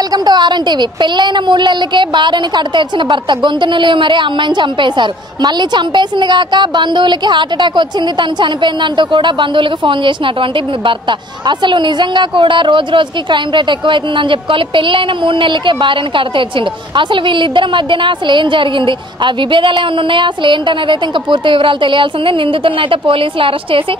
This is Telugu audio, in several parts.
Welcome to RN TV. పెళ్లైన 3 నెలలకే భార్యని కడతేర్చిన భర్త గొంతు నిలివి మరీ అమ్మాయిని చంపేశారు. మళ్ళీ చంపేసింది కాక బంధువులకి హార్ట్ అటాక్ వచ్చింది, తను చనిపోయిందంటూ కూడా బంధువులకు ఫోన్ చేసినటువంటి భర్త. అసలు నిజంగా కూడా రోజు రోజుకి క్రైమ్ రేట్ ఎక్కువైతుందని చెప్పుకోవాలి. పెళ్లైన 3 నెలలకే భార్యని కడతేర్చిండు. అసలు వీళ్ళిద్దరి మధ్యన అసలు ఏం జరిగింది, ఆ విభేదాలు ఏమైనా ఉన్నాయా, అసలు ఏంటనేది అయితే ఇంకా పూర్తి వివరాలు తెలియాల్సిందే. నిందితులను అయితే పోలీసులు అరెస్ట్ చేసి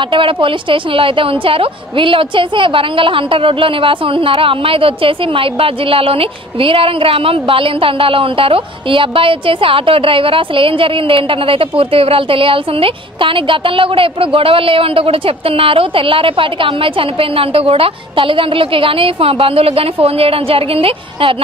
మట్టవాడ పోలీస్ స్టేషన్ లో అయితే ఉంచారు. వీళ్ళు వచ్చేసి వరంగల్ హంటర్ రోడ్ లో నివాసం ఉంటున్నారు. అమ్మాయిది వచ్చేసి మైబాద్ జిల్లాలోని వీరారం గ్రామం బాల్యం తండాలో ఉంటారు. ఈ అబ్బాయి వచ్చేసి ఆటో డ్రైవర్. అసలు ఏం జరిగింది ఏంటన్నది అయితే పూర్తి వివరాలు తెలియాల్సింది. కానీ గతంలో కూడా ఎప్పుడు గొడవలు లేవంటూ కూడా చెప్తున్నారు. తెల్లారేపాటికి అమ్మాయి చనిపోయింది అంటూ కూడా తల్లిదండ్రులకి గానీ బంధువులకు గానీ ఫోన్ చేయడం జరిగింది.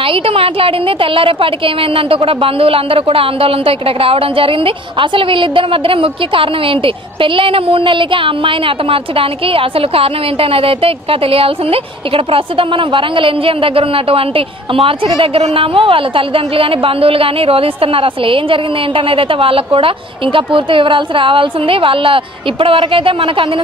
నైట్ మాట్లాడింది, తెల్లారేపాటికి ఏమైందంటూ కూడా బంధువులందరూ కూడా ఆందోళనతో ఇక్కడికి రావడం జరిగింది. అసలు వీళ్ళిద్దరి మధ్య ముఖ్య కారణం ఏంటి, పెళ్లైన 3 నెలలకి ఆ అమ్మాయిని హతమార్చడానికి అసలు కారణం ఏంటి అనేది అయితే ఇంకా తెలియాల్సింది. ఇక్కడ ప్రస్తుతం మనం వరంగల్ ఎంజిఎం దగ్గర ఉన్నటువంటి మార్చరీ దగ్గర ఉన్నాము. వాళ్ళ తల్లిదండ్రులు గానీ బంధువులు గానీ రోధిస్తున్నారు. అసలు ఏం జరిగింది ఏంటనేది అయితే వాళ్ళకు కూడా ఇంకా పూర్తి వివరాలు రావాల్సింది. వాళ్ళ ఇప్పటి వరకు అయితే మనకు అందిన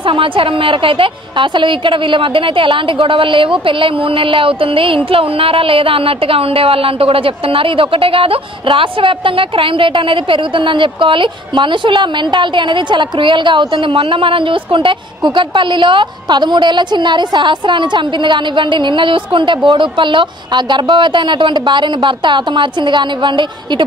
సమాచారం మేరకు అయితే అసలు ఇక్కడ వీళ్ళ మధ్యన అయితే ఎలాంటి గొడవలు లేవు, పెళ్లై 3 నెలలే అవుతుంది, ఇంట్లో ఉన్నారా లేదా అన్నట్టుగా ఉండేవాళ్ళు అంటూ కూడా చెప్తున్నారు. ఇది ఒకటే కాదు, రాష్ట్ర వ్యాప్తంగా క్రైమ్ రేట్ అనేది పెరుగుతుందని చెప్పుకోవాలి. మనుషుల మెంటాలిటీ అనేది చాలా క్రూయల్ గా అవుతుంది. మొన్న మనం చూసుకుంటే కుకట్పల్లిలో 13 ఏళ్ల చిన్నారి సహస్రాన్ని చంపింది కానివ్వండి, నిన్న చూసుకుంటే బోడుప్పల్లో ఆ గర్భవతి అయినటువంటి భార్యని భర్త హతమార్చింది కానివ్వండి, ఇటు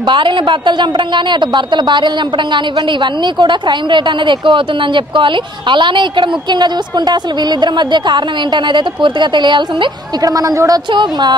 భార్యని భర్తలు చంపడం కానీ అటు భర్తల భార్యలు చంపడం కానివ్వండి, ఇవన్నీ కూడా క్రైమ్ రేట్ అనేది ఎక్కువ అవుతుందని చెప్పుకోవాలి. అలానే ఇక్కడ ముఖ్యంగా చూసుకుంటే అసలు వీళ్ళిద్దరి మధ్య కారణం ఏంటనేది అయితే పూర్తిగా తెలియాల్సింది. ఇక్కడ మనం చూడొచ్చు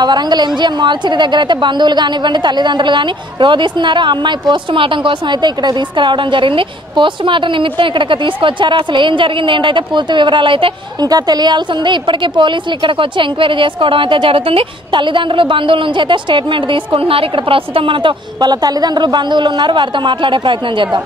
వరంగల్ ఎంజిఎం మార్చరీ దగ్గర అయితే బంధువులు కానివ్వండి తల్లిదండ్రులు కానీ రోధిస్తున్నారు. అమ్మాయి పోస్ట్ మార్టం కోసం అయితే ఇక్కడ తీసుకురావడం జరిగింది. పోస్ట్ మార్టం నిమిత్తం ఇక్కడికి తీసుకొచ్చారు. అసలు ఏం జరిగింది ఏంటైతే పూర్తి వివరాలు అయితే ఇంకా తెలియాల్సింది. ఇప్పటికీ పోలీసులు ఇక్కడికి వచ్చి ఎంక్వైరీ చేసుకోవడం అయితే జరుగుతుంది. తల్లిదండ్రులు బంధువుల నుంచి అయితే స్టేట్మెంట్ తీసుకుంటున్నారు. ఇక్కడ ప్రస్తుతం మనతో వాళ్ళ తల్లిదండ్రులు బంధువులు ఉన్నారు, వారితో మాట్లాడే ప్రయత్నం చేద్దాం.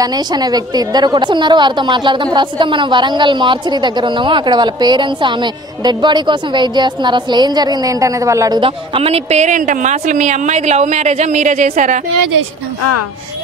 గణేష్ అనే వ్యక్తి ఇద్దరు కూడా ఉన్నారు, వారితో మాట్లాడదాం. ప్రస్తుతం మనం వరంగల్ మార్చరీ దగ్గర ఉన్నాము. అక్కడ వాళ్ళ పేరెంట్స్ ఆమె డెడ్ బాడీ కోసం వెయిట్ చేస్తున్నారు. అసలు ఏం జరిగింది ఏంటనేది వాళ్ళు అడుగుదాం. అమ్మ, నీ పేరేంటమ్మా? అసలు మీ అమ్మాయిది లవ్ మ్యారేజా, మీరే చేశారా? మేమే చేసినాం.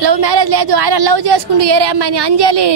లవ్ మ్యారేజ్ లేదు, ఆయన లవ్ చేసుకుంటూ ఏరే అమ్మాయిని అంజలి,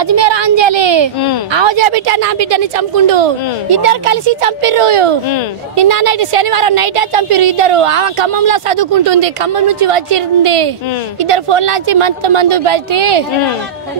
అది మేర అంజలి ఆమె బిడ్డ నా బిడ్డని చంపుకుండు. ఇద్దరు కలిసి చంపిర్రు. నిన్న నైట్ శనివారం నైట్ చంపిర్రు ఇద్దరు. ఆమె ఖమ్మంలో చదువుకుంటుంది, ఖమ్మం నుంచి వచ్చింది. ఇద్దరు ఫోన్ నుంచి మందు పెట్టి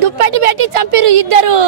దుప్పటి పెట్టి చంపిర్రు ఇద్దరు.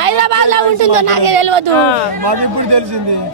హైదరాబాద్ లో ఉంటుందో నాకే తెలియదు.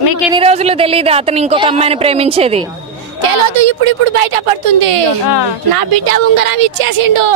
మీకు ఎన్ని రోజులు తెలియదు అతను ఇంకొక అమ్మాయిని ప్రేమించేది? తెలియదు, ఇప్పుడు బయట పడుతుంది. నా బిడ్డ ఉంగరం ఇచ్చేసిండు.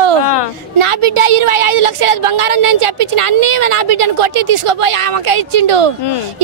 నా బిడ్డ 25 లక్షల బంగారం నేను చెప్పించిన అన్ని నా బిడ్డను కొట్టి తీసుకుపోయి ఆమెకే ఇచ్చిండు.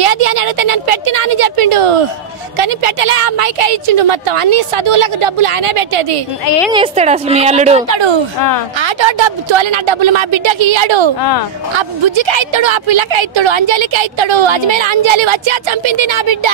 ఏది అని అడిగితే నేను పెట్టినా అని చెప్పిండు, కానీ పెట్టలే, అమ్మాయికే ఇచ్చిండు. మొత్తం అన్ని చదువులకు డబ్బులు ఆయనే పెట్టేది. ఏం చేస్తాడు అసలు మీ అల్లుడు? ఆటో డబ్బు తోలిన డబ్బులు మా బిడ్డకి ఇయ్యాడు. ఆ బుజ్జికే ఇస్తాడు, ఆ పిల్లకే ఇస్తాడు, అంజలికే ఇస్తాడు. అజ్మీర్ అంజలి వచ్చి చంపింది నా బిడ్డ.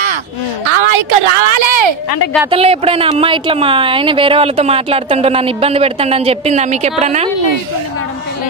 ఆమె ఇక్కడ రావాలి. అంటే గతంలో ఎప్పుడైనా అమ్మ ఇట్లా మా ఆయన వేరే వాళ్ళతో మాట్లాడుతుంటూ నన్ను ఇబ్బంది పెడుతుండ అని చెప్పిందా మీకు ఎప్పుడైనా?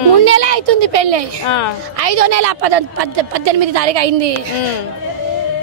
3 నెలలే అవుతుంది పెళ్లి. 5వ నెల 18 తారీఖు అయింది.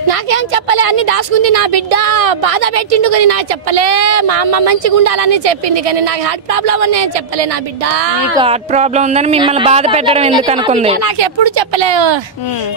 నాకేం చెప్పలే, అన్ని దాచుకుంది. నా బిడ్డ బాధ పెట్టిండు కానీ నాకు చెప్పలే. మా అమ్మ మంచిగా ఉండాలని చెప్పింది కానీ నాకు హార్ట్ ప్రాబ్లం అని చెప్పలే. నా బిడ్డ మీకు హార్ట్ ప్రాబ్లం ఉందని మిమ్మల్ని బాధ పెట్టడం ఎందుకు అనుకుంది? నాకు ఎప్పుడు చెప్పలే.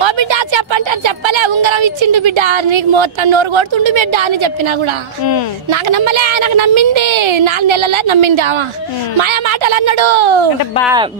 ఓ బిడ్డ చెప్పంటే చెప్పలే. ఉంగరం ఇచ్చిండు బిడ్డ, నీకు మొత్తం నోరు కొడుతుండు బిడ్డ అని చెప్పినా కూడా నాకు నమ్మలే. ఆయనకు నమ్మింది, 4 నెలలే నమ్మింది. ఆమె మాయ మాటలు అన్నాడు. అంటే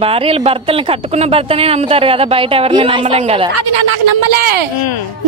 భార్యలు భర్తల్ని కట్టుకున్న భర్తనే నమ్ముతారు కదా, బయట ఎవరిని నమ్మలేం కదా. అది నాకు నమ్మలే.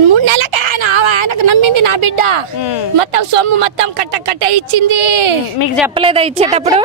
3 నెలలకే ఆయనకు నమ్మింది నా బిడ్డ. మొత్తం సొమ్ము మొత్తం కట్ట ఇచ్చింది. మీకు చెప్పలేదా ఇచ్చేటప్పుడు?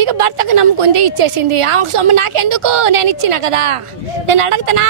ఇక భర్తకు నమ్ముకుంది, ఇచ్చేసింది. ఆమెకు సొమ్ము నాకెందుకు, నేను ఇచ్చిన కదా, నేను అడుగుతానా?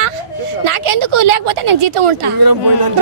నాకెందుకు, లేకపోతే నేను జీతం ఉంటా,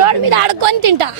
రోడ్డు మీద అడుక్కొని తింటా.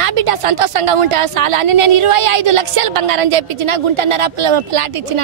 నా బిడ్డ సంతోషంగా ఉంటా చాలా అని నేను 25 లక్షల బంగారం చెప్పించిన, గుంటన్నర ప్లాట్ ఇచ్చిన.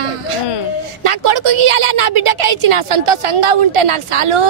నా కొడుకు ఇయ్యాలి, నా బిడ్డకే ఇచ్చిన. సంతోషంగా ఉంటే నాకు చాలు.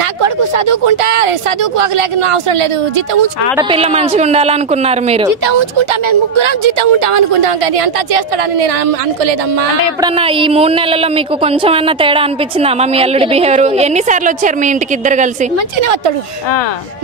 నా కొడుకు చదువుకుంటా, చదువుకోలేక అవసరం లేదు. జీతం ఆడపిల్ల మంచిగా ఉండాలనుకున్నారు మీరు? జీతం ఉంచుకుంటాం, మేము ముగ్గురం జీతం ఉంటాం అనుకుంటాం, కానీ అంతా చేస్తాడని నేను అనుకోలేదమ్మా. అంటే ఎప్పుడన్నా ఈ 3 నెలల్లో మీకు కొంచెం అన్నా తేడా అనిపించిందమ్మా మీ అల్లుడి బిహేవియర్? ఎన్నిసార్లు వచ్చారు మీ ఇంటికి ఇద్దరు కలిసి? మంచిగానే వస్తాడు,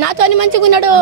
నాతోని మంచిగా ఉన్నాడు,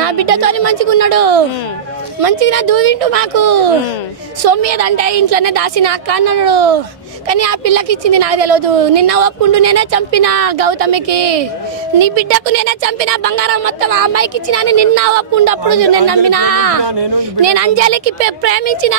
నా బిడ్డతోని మంచిగా ఉన్నాడు, మంచిగా దూవిండు. మాకు సొమ్మేదంటే ఇంట్లోనే దాసిన అక్క అన్నాడు. కానీ ఆ పిల్లకి ఇచ్చింది నాకు తెలియదు. నిన్న ఒప్పుకుంటూ నేనే చంపిన గౌతమికి, నీ బిడ్డకు నేనే చంపిన, బంగారం మొత్తం ఆ అమ్మాయికి ఇచ్చిన అని నిన్న ఒప్పుకుంటప్పుడు నేను నమ్మినా. నేను అంజలికి ప్రేమించిన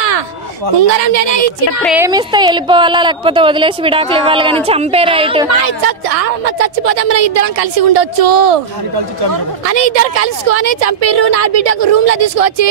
ఉంగరం నేనే ఇచ్చిన. ప్రేమిస్తే వెళ్ళిపోవాలా లేకపోతే వదిలేసి విడాకులు ఇవ్వాలి కానీ చంపే రైట్? చచ్చిపోతే మనం ఇద్దరం కలిసి ఉండొచ్చు అని ఇద్దరు కలుసుకొని చంపిర్రు. నా బిడ్డకు రూమ్ లో తీసుకొచ్చి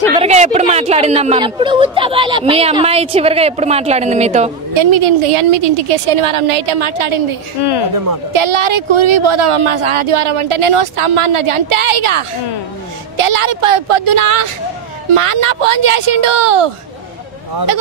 చివరిగా ఎప్పుడు మాట్లాడిందమ్మా మీ అమ్మాయి? చివరిగా ఎప్పుడు మాట్లాడింది మీతో? 8 శనివారం నైటే మాట్లాడింది. తెల్లారి కూర్వి పోదామమ్మా ఆదివారం అంటే నేను వస్తా అమ్మా అన్నది. అంతే ఇక తెల్లారి పొద్దున మా అన్న ఫోన్ చేసిండు,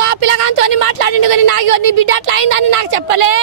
ఆ పిల్లగాంతో మాట్లాడిండు కానీ నాకు నీ బిడ్డ అట్లా అయిందని నాకు చెప్పలే.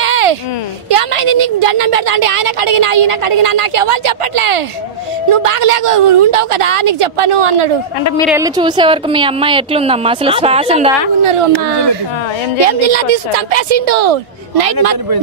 ఏమైంది నీకు దండం పెడతా అంటే ఆయనకు అడిగినా ఈయనకు అడిగినా నాకు ఎవరు చెప్పట్లే, నువ్వు బాగలేక ఉండవు కదా నీకు చెప్పను అన్నాడు. అంటే మీరు వెళ్ళి చూసే వరకు మీ అమ్మాయి ఎట్లుందమ్మా? అసలు శ్వాస ఉందా? ఉన్నారు అమ్మా, ఏం జిల్లా తీసి చంపేసిండు.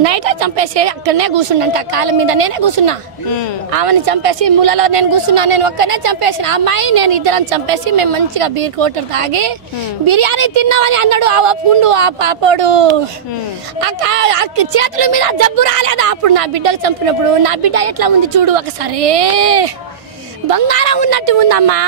నైట్ చంపేసి అక్కడనే కూర్చుండంట, కాళ్ళ మీద నేనే కూర్చున్నా. ఆమెని చంపేసి మూలలో నేను కూర్చున్నా, నేను ఒక్కనే చంపేసిన. అమ్మాయి నేను ఇద్దరం చంపేసి మేము మంచిగా బీర్ కోటర్ తాగి బిర్యానీ తిన్నామని అన్నాడు. ఆ ఒప్పుండు ఆ పాపోడు చేతుల మీద జబ్బు రాలేదా అప్పుడు నా బిడ్డకు చంపినప్పుడు? నా బిడ్డ ఎట్లా ఉంది చూడు ఒకసారి, బంగారం ఉన్నట్టు ఉందమ్మా,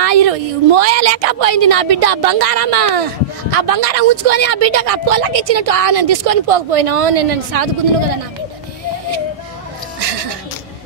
మోయలేకపోయింది నా బిడ్డ బంగారమ్మా. ఆ బంగారం ఉంచుకొని ఆ బిడ్డకు ఆ పొలకి ఇచ్చినట్టు నేను తీసుకొని పోకపోయినా నేను సాదుకుందును కదా నా బిడ్డని.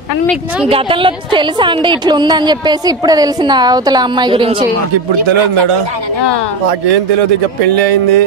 అని మీకు గతంలో తెలుసా అండి ఇట్లా ఉందని చెప్పేసి? ఇప్పుడే తెలిసిన అవతల అమ్మాయి గురించి? ఇప్పుడు తెలియదు మేడం, నాకేం తెలియదు. ఇక పెళ్లి అయింది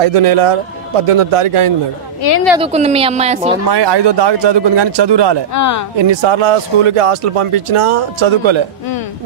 5వ నెల 18వ తారీఖు అయింది మేడం. ఏం చదువుకుంది మీ అమ్మాయి? అసలు అమ్మాయి 5వ దాకా చదువుకుంది కానీ చదువు రాలే. ఎన్నిసార్లు స్కూల్కి హాస్టల్ పంపించినా చదువుకోలే.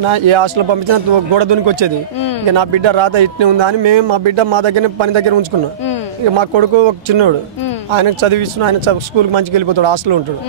నా ఏ హాస్టల్ పంపించినా గోడ దునికి వచ్చేది. ఇక నా బిడ్డ రాత ఇట్నే ఉందా అని మేము మా బిడ్డ మా దగ్గర పని దగ్గర ఉంచుకున్నాం. ఇక మా కొడుకు ఒక చిన్నోడు, ఆయనకు చదివిస్తున్నాం, ఆయన స్కూల్కి మంచిగా వెళ్ళిపోతాడు, హాస్టల్లో ఉంటాడు.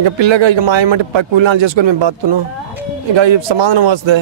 ఇక పిల్లగా ఇక మా ఏమంటే కూలినాలు చేసుకొని మేము బతున్నాం. ఇక ఈ సమాధానం వస్తే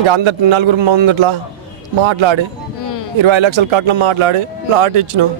ఇక అందరు నలుగురు ముందట్లా మాట్లాడి 20 లక్షల కట్నం మాట్లాడి ప్లాట్ ఇచ్చినాం,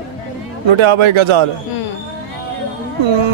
150 గజాలు.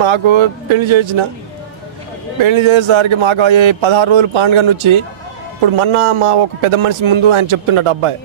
మాకు పెళ్లి చేసిన, పెళ్లి చేసేసరికి మాకు 16 రోజులు పండుగ నుంచి ఇప్పుడు మొన్న మా ఒక పెద్ద మనిషి ముందు ఆయన చెప్తున్నట్టు అబ్బాయి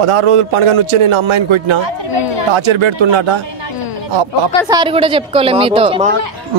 16 రోజులు పండుగ నుంచి నేను అమ్మాయిని కొట్టినా, టార్చర్ పెడుతున్నట. ఒక్కసారి కూడా చెప్పుకోలే మీతో?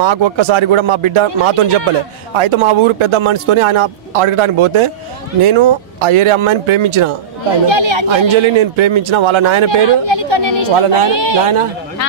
మాకు ఒక్కసారి కూడా మా బిడ్డ మాతో చెప్పలే. అయితే మా ఊరు పెద్ద మనిషితో ఆయన అడగడానికి పోతే నేను ఆ ఏరియా అమ్మాయిని ప్రేమించిన, అంజలి నేను ప్రేమించిన. వాళ్ళ నాయన పేరు వాళ్ళ నాయన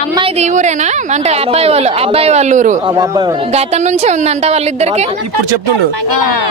అమ్మాయిది ఈ ఊరేనా? అంటే అబ్బాయి వాళ్ళ ఊరు గతం నుంచే ఉందంట వాళ్ళిద్దరికి. ఇప్పుడు చెప్తుండు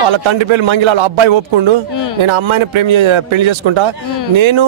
వాళ్ళ తండ్రి పేరు మంగిలాల. అబ్బాయి ఒప్పుకుండు నేను అమ్మాయిని పెళ్లి చేసుకుంటా. నేను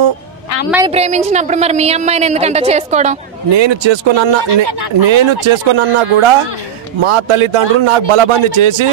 అమ్మాయిని ప్రేమించినప్పుడు మరి మీ అమ్మాయిని ఎందుకంటే చేసుకోవడం? నేను చేసుకోనన్నా కూడా మా తల్లిదండ్రులు నాకు బలబంది చేసి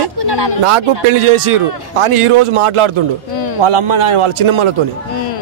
నాకు పెళ్లి చేసిరు అని ఈ రోజు మాట్లాడుతుండు వాళ్ళ అమ్మ నాయన వాళ్ళ చిన్నమ్మలతోని.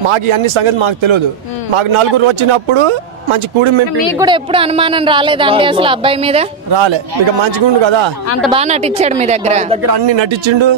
మాకు అన్ని సంగతి మాకు తెలియదు. మాకు నలుగురు వచ్చినప్పుడు మంచి కూడి మీకు కూడా ఎప్పుడు అనుమానం రాలేదండి అసలు అబ్బాయి మీద? రాలే. ఇక మంచిగా ఉండు కదా, అంత బాగా నటించాడు మీ దగ్గర అన్ని నటించిండు.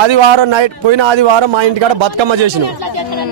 ఆదివారం నైట్ పోయిన ఆదివారం మా ఇంటికాడ బతుకమ్మ చేసినాం.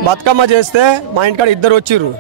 బతుకమ్మ చేస్తే మా ఇంటికాడ ఇద్దరు వచ్చిర్రు.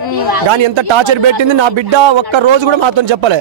కానీ ఎంత టార్చర్ పెట్టింది నా బిడ్డ ఒక్క రోజు కూడా మాతో చెప్పలే.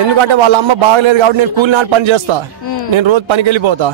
ఎందుకంటే వాళ్ళ అమ్మ బాగలేదు కాబట్టి నేను కూలినాడు పని చేస్తా, నేను రోజు పనికి వెళ్ళిపోతా.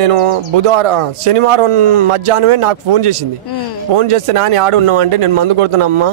నేను శనివారం మధ్యాహ్నమే నాకు ఫోన్ చేసింది. ఫోన్ చేస్తే నాని ఆడు ఉన్నావు అంటే నేను మందు కొడుతున్నా అమ్మ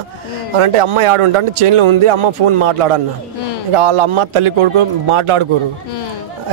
అని అంటే అమ్మాయి ఆడు ఉంటా అంటే చేనులో ఉంది అమ్మ ఫోన్ మాట్లాడన్న. ఇక వాళ్ళ అమ్మ తల్లి కొడుకు మాట్లాడుకోరు.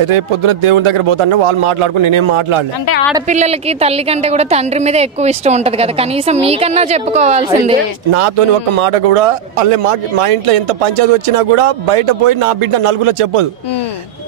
అయితే పొద్దున దేవుని దగ్గర పోతాను వాళ్ళు మాట్లాడుకుని నేనేం మాట్లాడలే. అంటే ఆడపిల్లలకి తల్లి కంటే కూడా తండ్రి మీద ఎక్కువ ఇష్టం ఉంటది కదా, కనీసం మీకన్నా చెప్పుకోవాల్సింది. నాతోని ఒక్క మాట కూడా అల్లే మా ఇంట్లో ఎంత పంచాయతీ వచ్చినా కూడా బయట పోయి నా బిడ్డ నలుగులో చెప్పదు.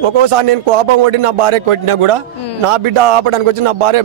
ఒక్కోసారి నేను కోపం కొట్టి నా భార్య కొట్టినా కూడా నా బిడ్డ ఆపడానికి వచ్చి నా భార్య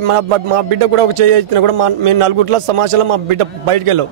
మా బిడ్డ కూడా ఒక చేయించినా కూడా మేము నలుగురిలో సమాచారం మా బిడ్డ బయటకు వెళ్ళావు.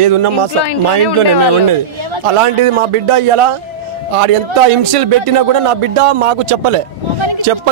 ఏది ఉన్నా మా ఇంట్లోనే ఉండేది. అలాంటిది మా బిడ్డ ఇలా ఆడు ఎంత హింసలు పెట్టినా కూడా నా బిడ్డ మాకు చెప్పలే.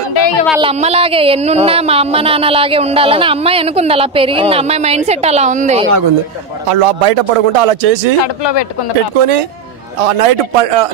అంటే వాళ్ళ అమ్మలాగే ఎన్నున్నా మా అమ్మ నాన్నలాగే ఉండాలని అమ్మాయి అనుకుంది. అలా పెరిగింది అమ్మాయి మైండ్ సెట్ అలా ఉంది. వాళ్ళు బయట పడకుండా అలా చేసి కడుపులో పెట్టుకొని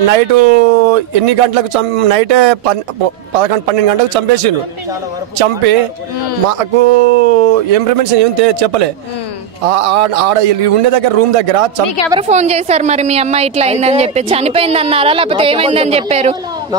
నైట్ ఎన్ని గంటలకు నైటే 11-12 గంటలకు చంపేసిండ్రు. చంపి మాకు ఏం ప్రివెన్షన్ ఏం చెప్పలే. ఆడ ఉండే దగ్గర రూమ్ దగ్గర ఎవరు ఫోన్ చేశారు మరి? మీ అమ్మాయి ఇట్లా అయిందని చెప్పి చనిపోయింది అన్నారా లేకపోతే ఏమైందని చెప్పారు?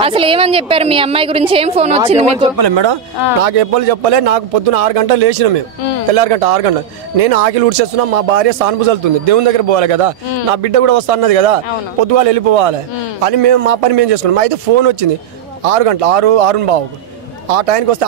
అసలు ఏమని చెప్పారు మీ అమ్మాయి గురించి? ఏం ఫోన్ వచ్చింది మీకు? చెప్పలే మేడం, నాకు ఎప్పుడు చెప్పలే. నాకు పొద్దున 6 గంటలు లేచిన మేము, తెల్లారి గంట 6 గంటలు నేను ఆకిలి ఊడ్చేస్తున్నా. మా భార్య సానుపు చల్లుతుంది, దేవుని దగ్గర పోవాలి కదా, నా బిడ్డ కూడా వస్తా అన్నది కదా, పొద్దుగాలు వెళ్ళిపోవాలి అని మేము మా పని మేము చేసుకున్నాం. అయితే ఫోన్ వచ్చింది 6 గంటలు 6:15 ఆ టైంకి వస్తే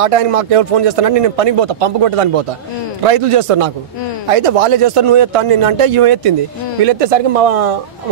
ఆ టైంకి మాకు ఎవరు ఫోన్ చేస్తానంటే నేను పనికి పోతా, పంపు కొట్టడానికి పోతా. రైతులు చేస్తారు నాకు, అయితే వాళ్ళే చేస్తారు, నువ్వు ఎత్తాను నేను అంటే ఇవి ఎత్తింది. వీళ్ళు ఎత్తేసరికి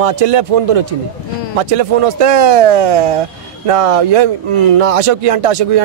మా చెల్లె ఫోన్తో వచ్చింది. మా చెల్లె ఫోన్ వస్తే నా అశోక్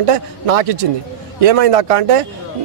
అంటే నాకు ఇచ్చింది. ఏమైంది అక్క అంటే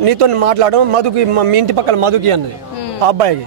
నీతో మాట్లాడడం మధుకి, మీ ఇంటి పక్కల మధుకి అన్నది ఆ అబ్బాయికి.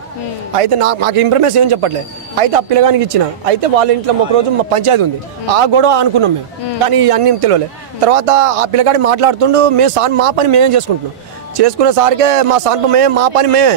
అయితే మాకు ఇన్ఫర్మేషన్ ఏం చెప్పట్లేదు. అయితే ఆ పిల్లగానికి ఇచ్చిన. అయితే వాళ్ళ ఇంట్లో ఒక రోజు మా పంచాయతీ ఉంది, ఆ గొడవ అనుకున్నాం మేము, కానీ అన్నీ తెలియలే. తర్వాత ఆ పిల్లగాడి మాట్లాడుతుండు, మేము మా పని మేమేం చేసుకుంటున్నాం, చేసుకునే సారికే మా పని మేమే.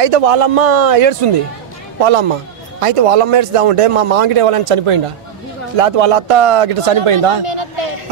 అయితే వాళ్ళమ్మ ఏడుస్తుంది, వాళ్ళమ్మ. అయితే వాళ్ళమ్మ ఏడుస్తా ఉంటే మా మామగిட்ட ఎవరైనా చనిపోయిందా, లేకపోతే వాళ్ళ అత్త గిట్ట చనిపోయిందా?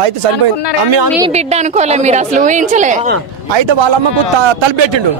అయితే చనిపోయింది బిడ్డ అనుకోలే మీరు, అసలు ఊహించలే. అయితే వాళ్ళ అమ్మకు తలుపు పెట్టిండు,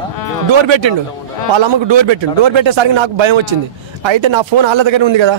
డోర్ పెట్టిండు, వాళ్ళ అమ్మకు డోర్ పెట్టేసరికి నాకు భయం వచ్చింది. అయితే నా ఫోన్ వాళ్ళ దగ్గర ఉంది కదా,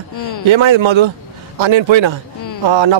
ఏమైంది మధు అని నేను పోయినా, నా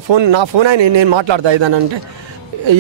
ఫోన్ ఆయన నేను మాట్లాడతా ఇదని అంటే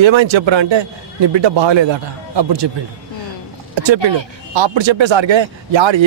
ఏమైంది చెప్పురా అంటే నీ బిడ్డ బాగలేదట అప్పుడు చెప్పిండు. అప్పుడు చెప్పేసరికి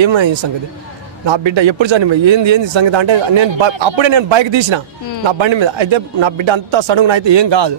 ఏమైంది సంగతి, నా బిడ్డ ఎప్పుడు చనిపోయి ఏంది సంగతి అంటే అప్పుడే నేను బైక్ తీసిన నా బండి మీద. అయితే నా బిడ్డ అంతా సడన్గా అయితే ఏం కాదు,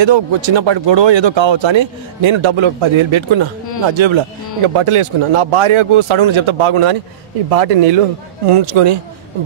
ఏదో చిన్నపాటి గొడవ ఏదో కావచ్చు అని నేను డబ్బులు 10,000 పెట్టుకున్నా నా జేబులో, ఇంకా బట్టలు వేసుకున్నా. నా భార్యకు సడన్గా చెప్తే బాగుండదు అని ఈ బాటి నీళ్ళు ముంచుకొని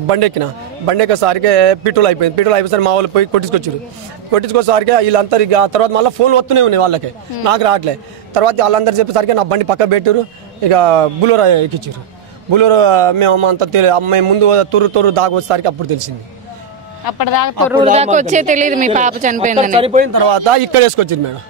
బండి ఎక్కేసరికి పెట్రోల్ అయిపోయింది. మా వాళ్ళు పోయి కొట్టించుకోసరికి వీళ్ళంతా ఇక తర్వాత మళ్ళీ ఫోన్ వస్తూనే ఉన్నాయి వాళ్ళకి, నాకు రావట్లే. తర్వాత వాళ్ళందరూ చెప్పేసరికి నా బండి పక్క పెట్టారు, ఇక బులోరా ఎక్కించారు. బులోరా మేము అంత అమ్మాయి ముందు తొర్రు దాకా వచ్చేసరికి అప్పుడు తెలిసింది. అప్పటిదాకా వచ్చే తెలియదు మీ పాప చనిపోయిన తర్వాత ఇక్కడ వేసుకొచ్చింది మేడం,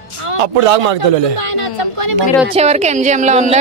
అప్పుడు దాకా మాకు తెలియలేదు. మీరు వచ్చే వరకు ఎంజిఎం లో ఉందా,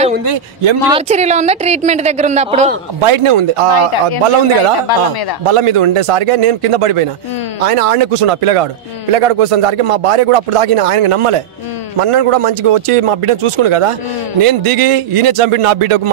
మార్చరీలో ఉందా, ట్రీట్మెంట్ దగ్గర ఉంది? అప్పుడు బయటనే ఉంది, బల్ల ఉంది కదా, బల్ల మీద ఉండేసరికి నేను కింద పడిపోయినా. ఆయన ఆడనే కూర్చున్నా, పిల్లగాడు కూర్చున్న సరికి మా భార్య కూడా అప్పుడు దాకా ఆయన నమ్మలే. మన్నను కూడా మంచిగా వచ్చి మా బిడ్డను చూసుకున్నాడు కదా, నేను దిగి ఈయనే చంపిడు నా బిడ్డకు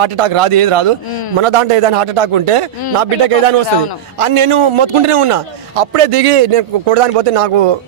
హార్ట్ అటాక్ రాదు, ఏది రాదు, మన దాంట్లో ఏదైనా హార్ట్ అటాక్ ఉంటే నా బిడ్డకు ఏదైనా వస్తుంది అని నేను మొత్తుకుంటూనే ఉన్నా. అప్పుడే దిగి నేను కొడదానికి పోతే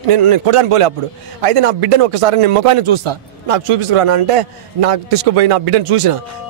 నేను కొడదానికి పోలే అప్పుడు. అయితే నా బిడ్డను ఒకసారి నేను ముఖాన్ని చూస్తా, నాకు చూపిస్తుకురాను అంటే నాకు తీసుకుపోయి నా బిడ్డను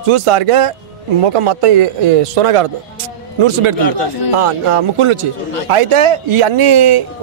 చూసేసరికి ముఖం మొత్తం సొనగారు నూర్సు పెడుతుంది ముక్కుల నుంచి. అయితే ఈ అన్ని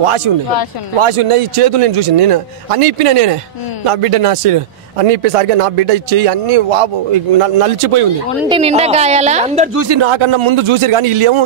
వాసి ఉన్నాయి. ఈ చేతులు నేను చూసింది, నేను అన్ని ఇప్పినా నేనే, నా బిడ్డ నా అన్ని ఇప్పేసరికి నా బిడ్డ ఇచ్చేయి అన్ని నలిచిపోయి ఉంది. అందరు చూసి నాకన్నా ముందు చూసిరు, కానీ వీళ్ళు ఏమో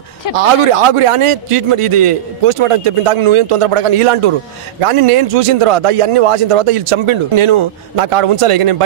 ఆగురి అని ట్రీట్మెంట్ ఇది పోస్ట్ మార్టం చెప్పిన దాకా నువ్వేం తొందరపడకని వీళ్ళు అంటారు. కానీ నేను చూసిన తర్వాత ఇవన్నీ వాసిన తర్వాత వీళ్ళు చంపిండు. నేను నాకు ఆడ ఉంచాలి, ఇక నేను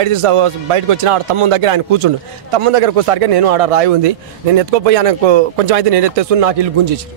బయటకు వచ్చిన ఆడ తమ్ముని దగ్గర ఆయన కూర్చుండు. తమ్ముని దగ్గరకు వచ్చేసరికి నేను ఆడ రాయి ఉంది, నేను ఎత్తుకోపోయి ఆయన కొంచెం అయితే నేను ఎత్తేస్తున్నా, నాకు ఇల్లు గుంజేసారు.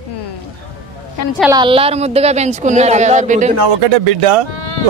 కానీ చాలా అల్లారు ముద్దుగా పెంచుకున్నారు. నా ఒకటే బిడ్డ,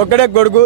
ఒకటే కొడుకు,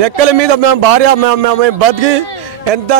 రెక్కల మీద మేము భార్య మేము బతికి ఎంత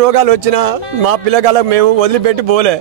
రోగాలు వచ్చినా మా పిల్లగాళ్ళకి మేము వదిలిపెట్టి పోలే.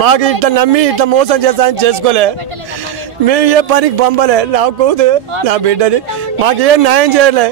మాకు ఇట్లా నమ్మి ఇట్లా మోసం చేస్తానని చేసుకోలే, మేము ఏ పనికి పంపలే. నా కూతురు నా బిడ్డని మాకేం న్యాయం చేయలే.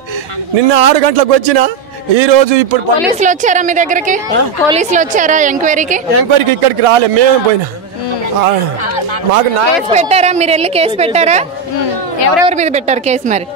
నిన్న 6 గంటలకు వచ్చిన ఈ రోజు ఇప్పుడు పోలీసులు వచ్చారా మీ దగ్గరికి? పోలీసులు వచ్చారా ఎంక్వైరీకి? ఇక్కడికి రాలే, మేమే పోయినా. మాకు కేసు పెట్టారా? మీరు వెళ్ళి కేసు పెట్టారా? ఎవరెవరి మీద పెట్టారు కేసు? మరి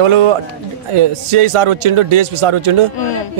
ఎవరు సిఐ సార్ వచ్చిండు, డిఎస్పీ సార్ వచ్చిండు,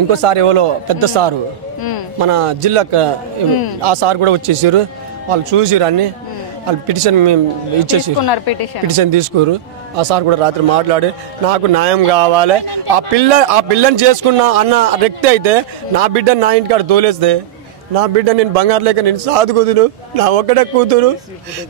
ఇంకోసారి ఎవరో పెద్ద సారు మన జిల్లా ఆ సార్ కూడా వచ్చేసారు. వాళ్ళు చూసిరు అన్ని, వాళ్ళు పిటిషన్ ఇచ్చేసారు, పిటిషన్ తీసుకోరు. ఆ సార్ కూడా రాత్రి మాట్లాడి నాకు న్యాయం కావాలి, ఆ పిల్లని చేసుకున్న అన్న వ్యక్తి అయితే నా బిడ్డ నా ఇంటికాడ తోలేస్తే నా బిడ్డ నేను బంగారు లేక నేను సాదుకుదును, నా ఒక్కడే కూతురు,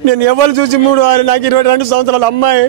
నేను ఎవరు చూసి 3 నాకు 22 సంవత్సరాల అమ్మాయి.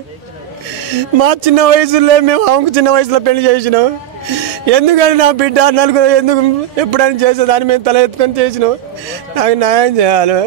మా చిన్న వయసులో మేము ఆమెకు చిన్న వయసులో పెళ్లి చేసినాం. ఎందుకని నా బిడ్డ నలుగురు ఎందుకు ఎప్పుడైనా చేసేదాన్ని మేము తల ఎత్తుకొని చేసినాం. నాకు న్యాయం చేయాలి.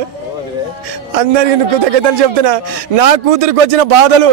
అందరికీ కృతజ్ఞతలు చెప్తున్నా. నా కూతురికి వచ్చిన బాధలు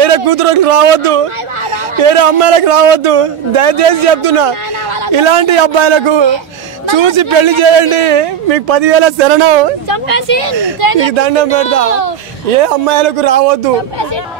ఏరే కూతురికి రావద్దు, ఏరే అమ్మాయిలకు రావద్దు, దయచేసి చెప్తున్నా. ఇలాంటి అబ్బాయిలకు చూసి పెళ్లి చేయండి, మీకు 10,000 శరణం, మీకు దండం పెడతా. ఏ అమ్మాయిలకు రావద్దు.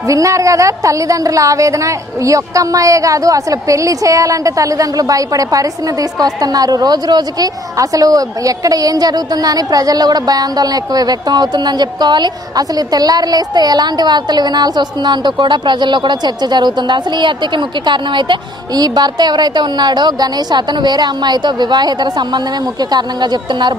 విన్నారు కదా తల్లిదండ్రుల ఆవేదన. ఈ ఒక్క అమ్మాయే కాదు, అసలు పెళ్లి చేయాలంటే తల్లిదండ్రులు భయపడే పరిస్థితిని తీసుకొస్తున్నారు. రోజు రోజుకి అసలు ఎక్కడ ఏం జరుగుతుందా అని ప్రజల్లో కూడా భయాందోళన ఎక్కువ వ్యక్తం అవుతుందని చెప్పుకోవాలి. అసలు తెల్లారి లేస్తే ఎలాంటి వార్తలు వినాల్సి వస్తుందో అంటూ కూడా ప్రజల్లో కూడా చర్చ జరుగుతుంది. అసలు ఈ హత్యకి ముఖ్య కారణం అయితే ఈ భర్త ఎవరైతే ఉన్నాడో గణేష్, అతను వేరే అమ్మాయితో వివాహేతర సంబంధమే ముఖ్య కారణంగా చెప్తున్నారు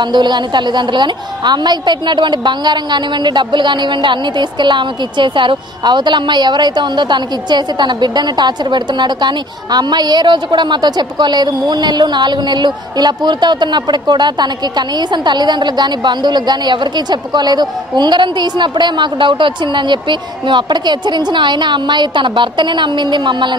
బంధువులు కానీ తల్లిదండ్రులు కానీ. ఆ అమ్మాయికి పెట్టినటువంటి బంగారం కానివ్వండి, డబ్బులు కానివ్వండి అన్ని తీసుకెళ్లి ఆమెకి ఇచ్చేశారు. అవతల అమ్మాయి ఎవరైతే ఉందో తనకి ఇచ్చేసి తన బిడ్డని టార్చర్ పెడుతున్నాడు. కానీ ఆ అమ్మాయి ఏ రోజు కూడా మాతో చెప్పుకోలేదు. 3 నెలలు 4 నెలలు ఇలా పూర్తవుతున్నప్పటికి కూడా తనకి కనీసం తల్లిదండ్రులకు కానీ బంధువులకు కానీ ఎవరికీ చెప్పుకోలేదు. ఉంగరం తీసినప్పుడే మాకు డౌట్ వచ్చిందని చెప్పి మేము అప్పటికి హెచ్చరించిన అయినా అమ్మాయి తన భర్తనే నమ్మింది, మమ్మల్ని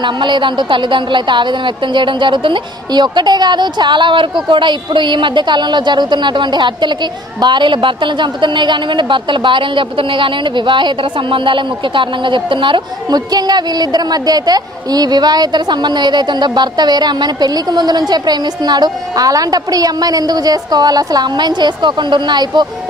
నమ్మలేదంటూ తల్లిదండ్రులు అయితే ఆవేదన వ్యక్తం చేయడం జరుగుతుంది. ఈ ఒక్కటే కాదు, చాలా వరకు కూడా ఇప్పుడు ఈ మధ్య కాలంలో జరుగుతున్నటువంటి హత్యలకి భార్యలు భర్తలను చంపుతున్నాయి కానివ్వండి, భర్తలు భార్యలు చంపుతున్నాయి కానివ్వండి, వివాహేతర సంబంధాలే ముఖ్య కారణంగా చెప్తున్నారు. ముఖ్యంగా వీళ్ళిద్దరి మధ్య అయితే ఈ వివాహేతర సంబంధం ఏదైతే ఉందో భర్త వేరే అమ్మాయిని పెళ్లికి ముందు నుంచే ప్రేమిస్తున్నాడు. అలాంటప్పుడు ఈ అమ్మాయిని ఎందుకు చేసుకోవాలి? అసలు ఆ అమ్మాయిని చేసుకోకుండా ఉన్నా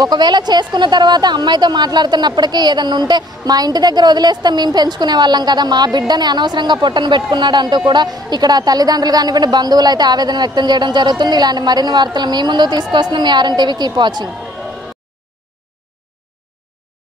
ఒకవేళ చేసుకున్న తర్వాత అమ్మాయితో మాట్లాడుతున్నప్పటికీ ఏదన్నా ఉంటే మా ఇంటి దగ్గర వదిలేస్తే మేము పెంచుకునే వాళ్ళం కదా, మా బిడ్డని అనవసరంగా పొట్టను పెట్టుకున్నాడు అంటూ కూడా ఇక్కడ తల్లిదండ్రులు కానివ్వండి బంధువులు అయితే ఆవేదన వ్యక్తం చేయడం జరుగుతుంది. ఇలాంటి మరిన్ని వార్తలు మీ ముందు తీసుకొస్తున్నాం. మీ RN TV కీప్ వాచింగ్.